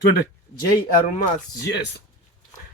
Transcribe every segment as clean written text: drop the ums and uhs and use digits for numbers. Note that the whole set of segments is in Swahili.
Twende. J Almas. Yes.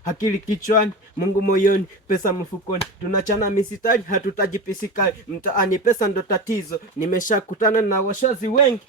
Akili kichwani, Mungu moyoni, pesa mfukoni. Tunachana misitari, hatutaji pisikali. Mtaani pesa ndo tatizo. Nimeshakutana na washazi wengi.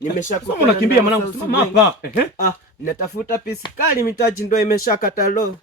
Nimeshakutana. Unakimbia mwanangu, simama hapa. Natafuta pisikali, mitaji ndo imeshakata lo.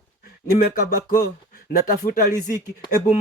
Nimekabako, natafuta riziki. Ebu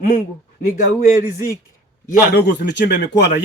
Mungu nigawie riziki. Yeah. Dogo usinichimbe mikwala.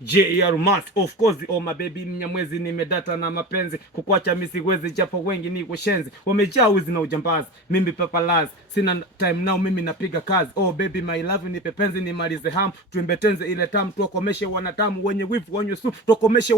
J Almas, of course, my baby Mnyamwezi, nimedata na mapenzi. Kukuacha mimi siwezi, japo wengi ni kushenzi. Wamejaa wizi na ujambazi. Mimi papalazi, sina time now, mimi napiga kazi. Oh baby my love, nipe penzi nimalize hamu. Tuembetenze ile tamu, tukomeshe wanadamu wenye wivu wanywe sumu. Tukomeshe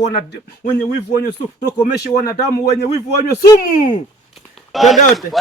wenye wivu wanywe sumu. Tukomeshe wanadamu wenye wivu wanywe sumu. Todote.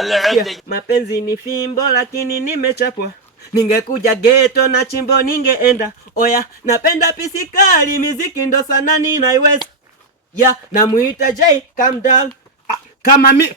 Mapenzi ni fimbo lakini nimechapwa. Ningekuja ghetto na chimbo ningeenda. Oya, napenda pisikali, miziki ndo sana ninaiweza. Namuita J, calm down.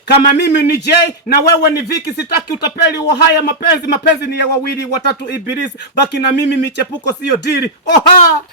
Kama mimi ni J na wewe ni Viki, sitaki utapeli wa haya mapenzi. Mapenzi ni ya wawili watatu ibilisi. Baki na mimi, michepuko sio dili. Oha!